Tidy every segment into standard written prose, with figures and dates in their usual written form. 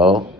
Hello?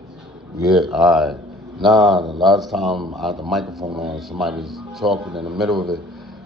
Yeah, alright. Nah, the last time I had the microphone on, somebody was talking in the middle of it,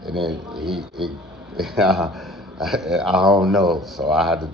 and then I don't know, so I had to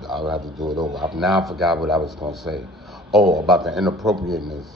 do it over. Now I forgot what I was gonna say. Oh, about the inappropriateness.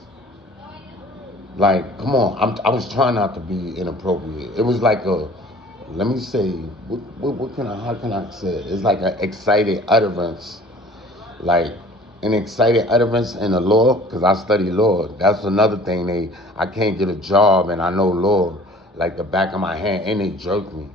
Like, come on, I was trying not to be inappropriate. It was like let me say, how can I say it? It's like an excited utterance, like an excited utterance in the law, because I study law. That's another thing. I can't get a job and I know law like the back of my hand, and they jerk me.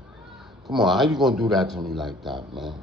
Come on, how you gonna do that to me like that, man?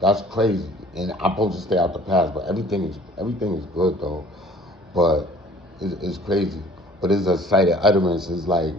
That's crazy. And I'm supposed to stay out the past, but everything is good though. But it's crazy. But it's a excited utterance. It's like a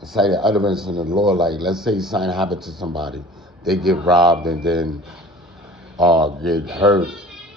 excited utterance in the law. Like, let's say something happened to somebody, they get robbed and then get hurt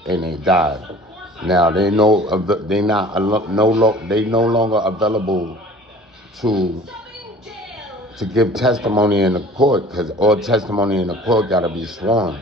and they die. Now they no longer available to give testimony in the court, because all testimony in the court got to be sworn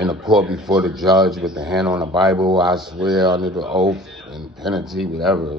in the court before the judge with the hand on the Bible. I swear under the oath and penalty, whatever.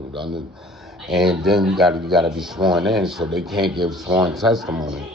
And then you gotta be sworn in, so they can't give sworn testimony.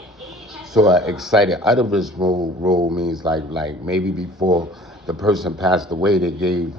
So an excited utterance rule means like maybe before the person passed away, they gave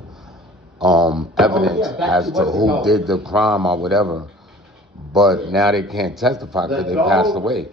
evidence as to who did the crime or whatever. But now they can't testify because they passed away.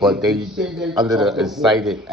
But they under the excited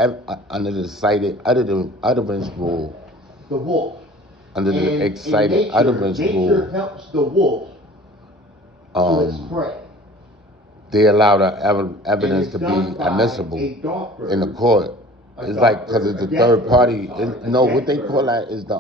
utterance rule. The wolf. Under the excited utterance rule. Nature helps the wolf to its prey. They allow the evidence to be admissible in the court. It's like, because it's a third party. No, what they call that is the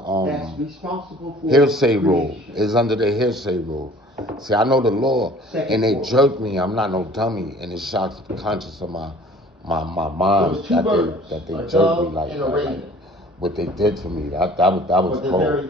hearsay rule. It's under the hearsay rule. See, I know the law, and they jerk me. I'm not no dummy, and it shocks the conscience of my mind that they jerk me like that. Like, what they did to me, that was cold.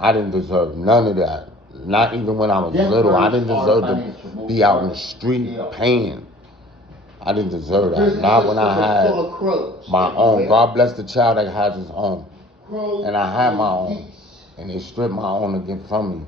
I didn't deserve none of that. Not even when I was little. I didn't deserve to be out in the street paying. I didn't deserve that. Not when I had my own. God bless the child that has his own. And I had my own. And they stripped my own again from me.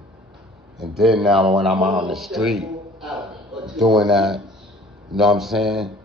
And then now when I'm out on the street doing that, you know what I'm saying?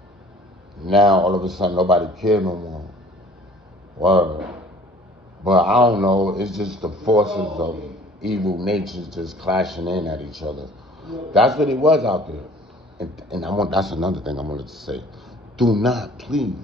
Now all of a sudden nobody cares no more. Word. But I don't know, it's just the forces of evil natures just clashing in at each other. That's what it was out there. And that's another thing I wanted to say. Do not, please,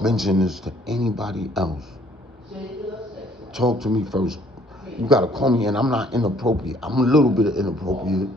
mention this to anybody else. Talk to me first. You gotta call me, and I'm not inappropriate. I'm a little bit inappropriate.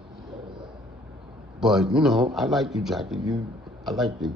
But, I like you, Jackie. I like you.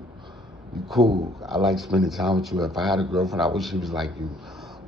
You cool. I like spending time with you. If I had a girlfriend, I wish she was like you.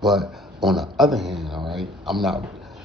But on the other hand, all right,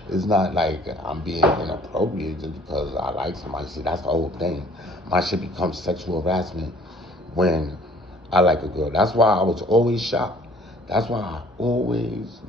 it's not like I'm being inappropriate just because I like somebody. See, that's the whole thing. My shit becomes sexual harassment when I like a girl. That's why I was always shocked. That's why I always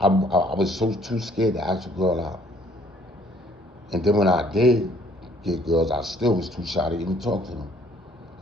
I was so too scared to ask a girl out. And then when I did get girls, I still was too shy to even talk to them.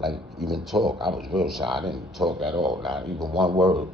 Like, even talk. I was real shy. I didn't talk at all. Not even one word.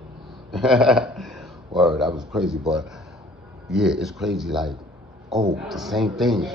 Word, that was crazy. But yeah, it's crazy. Like, the same thing.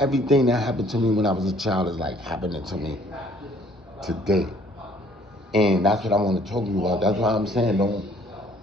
Everything that happened to me when I was a child is like happening to me today. And that's what I want to talk to you about. That's why I'm saying don't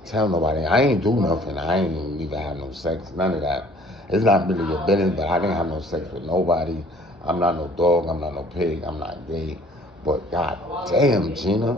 tell nobody. I ain't do nothing. I ain't even have no sex. None of that. It's not really your business, but I didn't have no sex with nobody. I'm not no dog. I'm not no pig. I'm not gay. But god damn, Gina.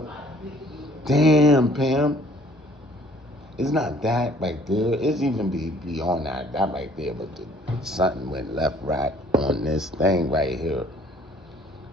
Damn, Pam. It's not that right there. It's even beyond that right there. But something went left, right on this thing right here.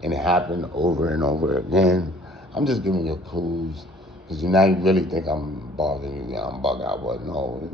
And it happened over and over again. I'm just giving you clues. Because now you really think I'm bothering you. Yeah, I'm bug out. But no,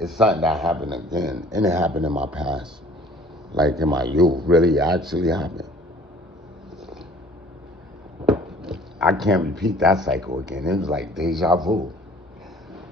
it's something that happened again. And it happened in my past. Like in my youth. Really actually happened. I can't repeat that cycle again. It was like deja vu.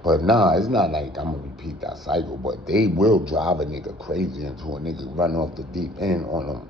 But nah, it's not like I'm going to repeat that cycle. But they will drive a nigga crazy until a nigga run off the deep end on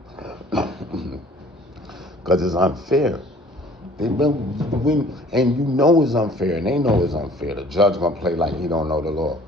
them. Because it's unfair. They will win, and it's unfair, and they know it's unfair. The judge going to play like he don't know the law.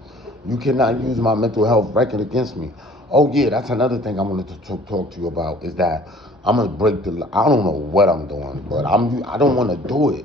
You cannot use my mental health record against me. Oh yeah, that's another thing I wanted to talk to you about is that I'm gonna break the. I don't know what I'm doing, but I don't want to do it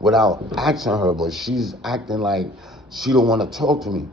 without asking her. But she's acting like she don't want to talk to me.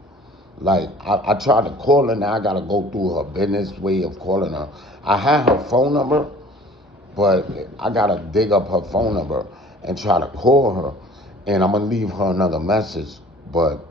Like I tried to call her, now I gotta go through her business way of calling her. I had her phone number, but I gotta dig up her phone number and try to call her, and I'm gonna leave her another message. But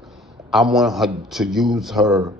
I want her to use her.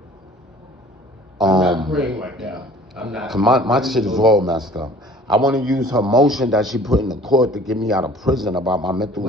I'm not praying right now. I'm not. My shit is all messed up. I want to use her motion that she put in the court to get me out of prison about my mental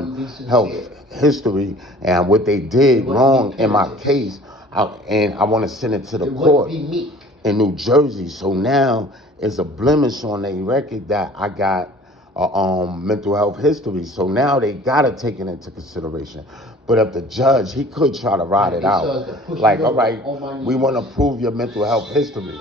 health history and what they did wrong in my case. And I want to send it to the court in New Jersey. So now it's a blemish on their record that I got mental health history. So now they gotta take it into consideration. But if the judge, he could try to ride it out. Like, all right, we want to prove your mental health history.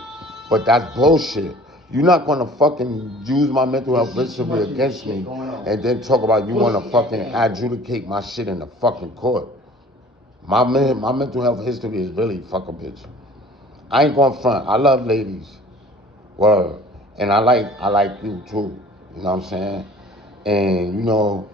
But that's bullshit. You're not gonna fucking use my mental health history against me and then talk about you wanna fucking adjudicate my shit in the fucking court. My mental health history is really fuck a bitch. I ain't going front. I love ladies. Word. And I like you too. You know what I'm saying? And you know,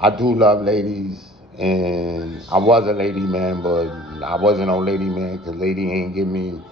I do love ladies. And I was a lady man, but I wasn't no lady man because lady ain't give me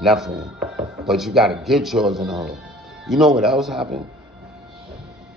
nothing. But you gotta get yours in her. You know what else happened?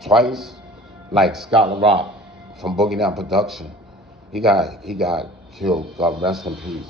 Twice, like Scott LaRock from Boogie Down Production. He got killed. God rest in peace.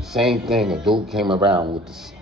Same thing. A dude came around with the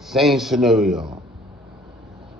same scenario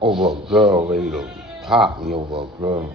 over a girl ready to pop me over a girl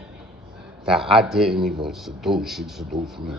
that I didn't even seduce. She seduced me.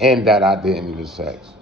And that I didn't even sex.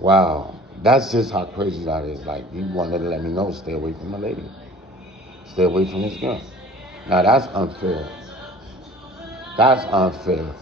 Wow. That's just how crazy that is. Like, you wanted to let me know, stay away from the lady. Stay away from this girl. Now, that's unfair. That's unfair.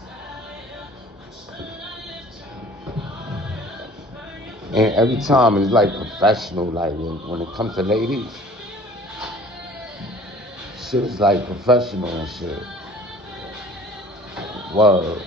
And every time it's like professional, like when it comes to ladies, shit is like professional and shit. Word.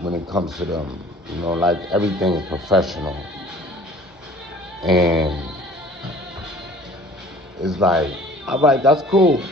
When it comes to them, you know, like everything is professional. And it's like, all right, that's cool.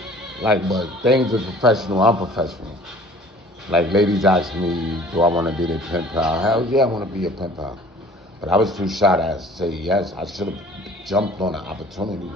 Like, but things are professional, I'm professional. Like, ladies ask me, do I want to be their pen pal? Hell yeah, I want to be a pen pal. But I was too shy to say yes. I should have jumped on an opportunity,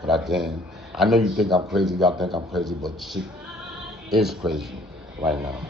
but I didn't. I know you think I'm crazy, y'all think I'm crazy, but shit is crazy right now.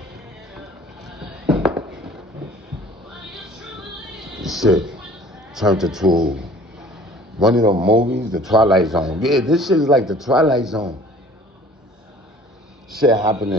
Shit turned into one of the movies, The Twilight Zone. Yeah, this shit is like The Twilight Zone. Shit that happened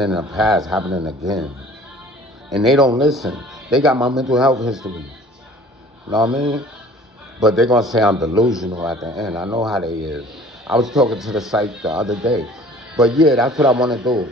in the past, happening again. And they don't listen. They got my mental health history. You know what I mean? But they're gonna say I'm delusional at the end. I know how they is. I was talking to the psych the other day. But yeah, that's what I wanna do.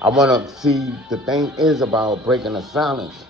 I wanna see, the thing is about breaking the silence.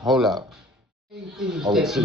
Hold up. OT.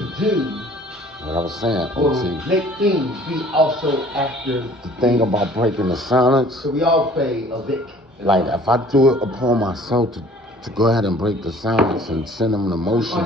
What I was saying, OT. Make things be also after. The thing about breaking the silence. So we all play a Vic. Like, if I do it upon myself to go ahead and break the silence and send them an emotion,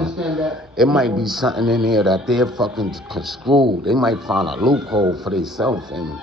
it might be something in there that they're fucking screwed. They might find a loophole for themselves and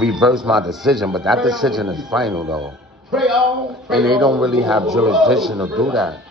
reverse my decision. But that decision is final, though. And they don't really have jurisdiction to do that.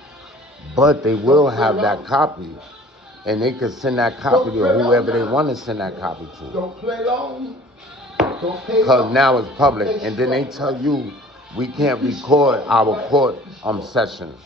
But they will have that copy. And they can send that copy to whoever they want to send that copy to. Don't play long. Because now it's public. And then they tell you we can't record our court sessions.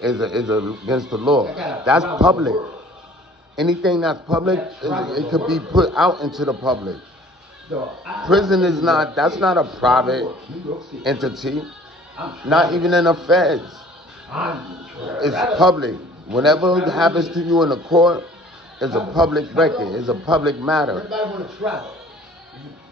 It's against the law. That's public. Anything that's public, it could be put out into the public. Prison is that's not a private entity. Not even in the feds. It's public. Whenever it happens to you in the court, it's a public record. It's a public matter.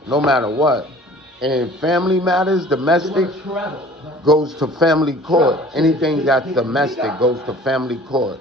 No matter what. And family matters, domestic, goes to family court. Anything that's domestic goes to family court.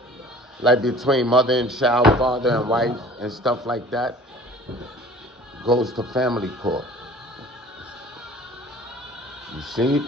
Like between mother and child, father and wife, and stuff like that, goes to family court. You see?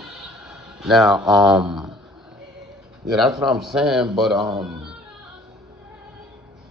Now, Yeah, that's what I'm saying. But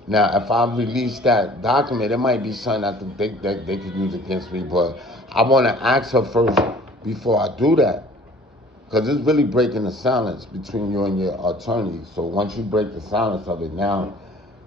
now if I release that document, it might be something that they could use against me. But I want to ask her first before I do that, because it's really breaking the silence between you and your attorney. So once you break the silence of it, now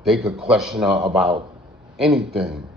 they could question her about anything.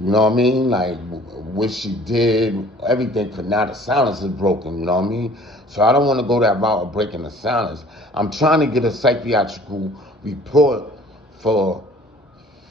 You know what I mean? Like what she did, everything. Cause now the silence is broken. You know what I mean? So I don't want to go that route of breaking the silence. I'm trying to get a psychiatrical report for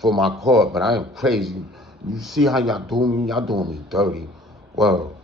my court, but I am crazy. You see how y'all do me? Y'all doing me dirty. Well,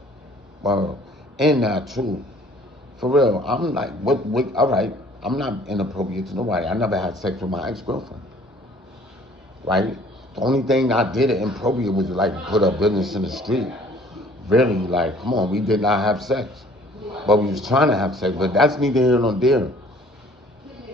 and that too. For real, I'm like, what? All right, I'm not inappropriate to nobody. I never had sex with my ex-girlfriend. Right? The only thing I did it inappropriate was like put a business in the street. Really, like, come on, we did not have sex. But we was trying to have sex, but that's neither here nor there.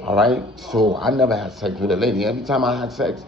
All right? So I never had sex with a lady. Every time I had sex,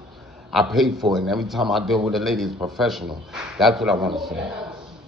I paid for it. And every time I deal with a lady, it's professional. That's what I want to say.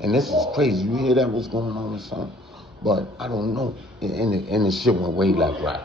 And this is crazy. You hear that? What's going on with something? But I don't know. And the shit went way left, right.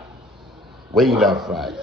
Way left, right.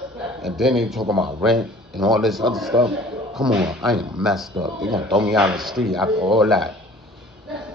And then they talking about rent and all this other stuff. Come on, I am messed up. They gonna throw me out of the street after all that.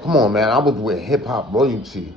Come on, man. I was with hip hop royalty.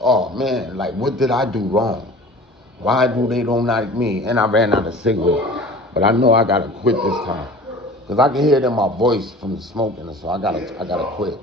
Oh man, like what did I do wrong? Why do they don't like me? And I ran out of cigarettes. But I know I gotta quit this time. Cause I can hear it in my voice from the smoking, so I gotta quit.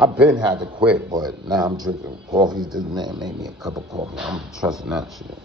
I've been had to quit, but now I'm drinking coffee. This man made me a cup of coffee. I'm trusting that shit.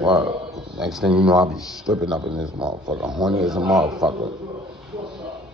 Well, next thing you know, I'll be stripping up in this motherfucker. Horny as a motherfucker.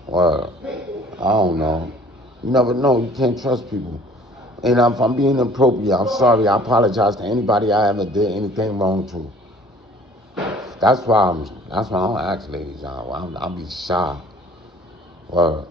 Well, I don't know. You never know. You can't trust people. And if I'm being inappropriate, I'm sorry. I apologize to anybody I ever did anything wrong to. That's why I don't ask ladies out. I'll be shy. Well,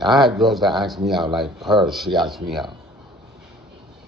I had girls that asked me out, like her, she asked me out.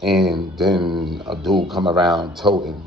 And then a dude come around toting,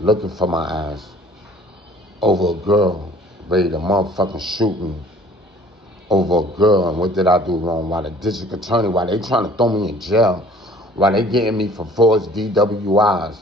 looking for my ass over a girl, ready to motherfucking shoot me over a girl. And what did I do wrong? While the district attorney, while they trying to throw me in jail, while they getting me for forced DWIs,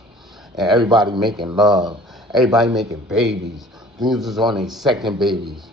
and everybody making love, everybody making babies, dudes is on their second babies.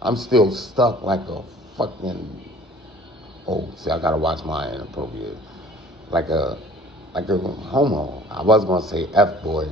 I'm still stuck like a fucking, see, I gotta watch my inappropriate, like a homo. I was gonna say F-boy.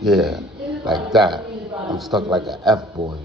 Yeah, like that. I'm stuck like an F-boy.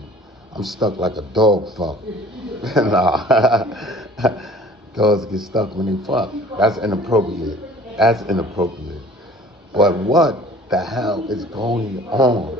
I'm stuck like a dog fuck. Nah. Dogs get stuck when they fuck. That's inappropriate. That's inappropriate. But what the hell is going on?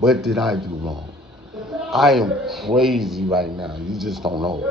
What did I do wrong? I am crazy right now. You just don't know.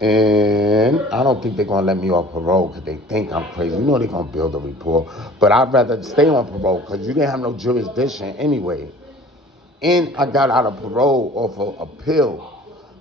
And I don't think they're going to let me off parole because they think I'm crazy. You know they're going to build a report. But I'd rather stay on parole because you didn't have no jurisdiction anyway. And I got out of parole off of appeal.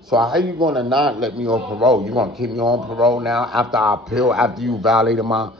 So how you going to not let me on parole? You going to keep me on parole now after I appeal, after you violated my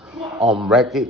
record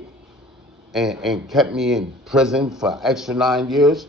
and kept me in prison for extra 9 years?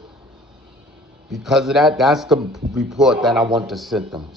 Because of that, that's the report that I want to send them.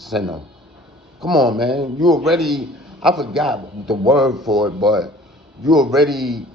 Come on, man. You already, I forgot the word for it, but you already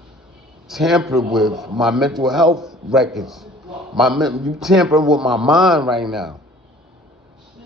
tampered with my mental health records. You tampering with my mind right now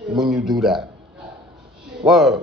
when you do that. Word.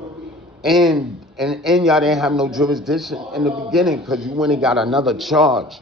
And y'all didn't have no jurisdiction in the beginning because you went and got another charge.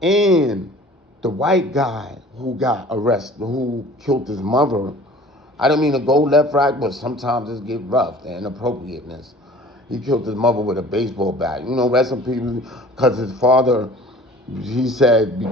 And the white guy who got arrested, who killed his mother, I don't mean to go left, right, but sometimes it get rough, the inappropriateness. He killed his mother with a baseball bat. You know, rest in peace, because his father, he said,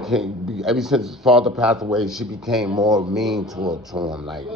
ever since his father passed away, she became more mean to him, like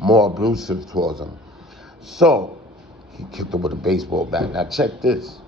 more abusive towards him. So, he kicked her with a baseball bat. Now check this.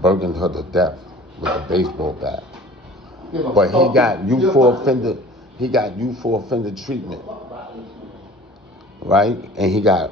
Burdened her to death with a baseball bat. But he got youth for offender treatment. Right? And he got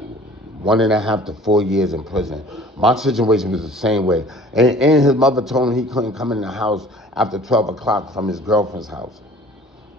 1.5 to 4 years in prison. My situation was the same way. And his mother told him he couldn't come in the house after 12 o'clock from his girlfriend's house.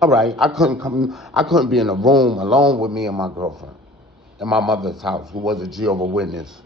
All right, I couldn't be in a room alone with me and my girlfriend in my mother's house, who was a Jehovah's Witness.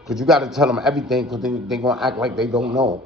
Because you got to tell them everything because they're going to act like they don't know.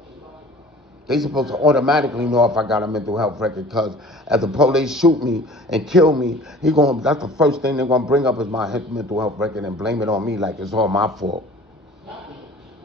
They supposed to automatically know if I got a mental health record, because if the police shoot me and kill me, that's the first thing they're gonna bring up is my mental health record and blame it on me like it's all my fault.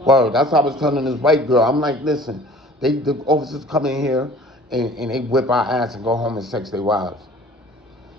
Well, that's what I was telling this white girl. I'm like, listen, the officers come in here and they whip our ass and go home and sex their wives.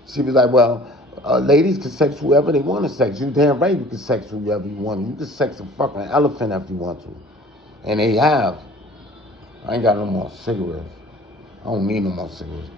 She was like, well, ladies can sex whoever they want to sex. You damn right you can sex whoever you want. You can sex a fucking elephant if you want to. And they have. I ain't got no more cigarettes. I don't need no more cigarettes.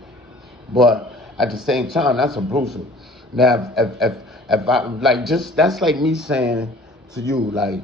But at the same time, that's abusive. Now, if I, like, just, that's like me saying to you, like,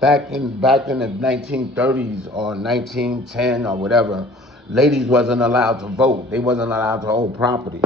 back in the 1930s or 1910 or whatever, ladies wasn't allowed to vote. They wasn't allowed to own property.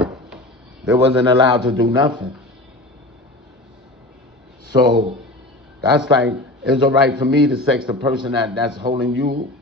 They wasn't allowed to do nothing. So that's like, it's all right for me to sex the person that's holding you.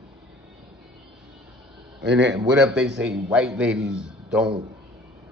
And then what if they say white ladies don't,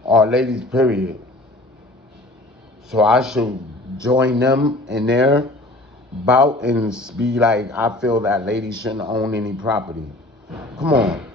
or ladies period? So I should join them in their bout and be like, I feel that ladies shouldn't own any property. Come on.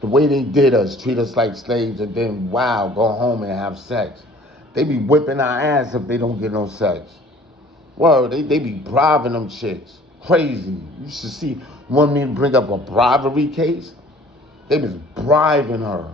The way they did us, treat us like slaves, and then, wow, go home and have sex. They be whipping our ass if they don't get no sex. Well, they be bribing them chicks. Crazy. You should see, you want me to bring up a bribery case? They was bribing her.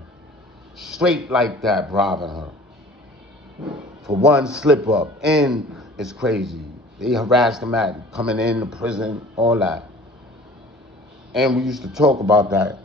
Straight like that, bribing her. For one slip up. And it's crazy. They harassed them at coming in the prison, all that. And we used to talk about that.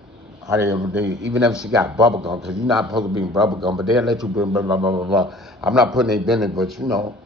How they even if she got bubble gum, because you're not supposed to bring bubble gum, but they'll let you bring blah, blah, blah, blah, blah. I'm not putting their business, but you know,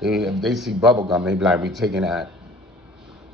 if they see bubble gum, they be like, we taking that.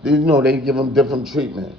You know, they give them different treatment.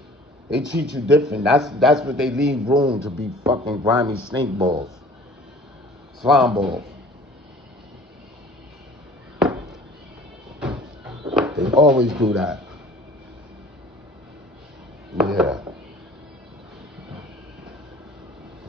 They treat you different. That's what they leave room to be fucking grimy snake balls. Slime balls. They always do that. Yeah.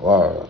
Or,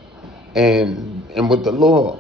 and with the law,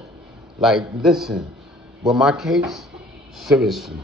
like, listen, with my case, seriously,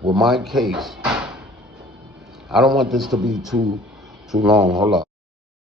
with my case, I don't want this to be too long. Hold up.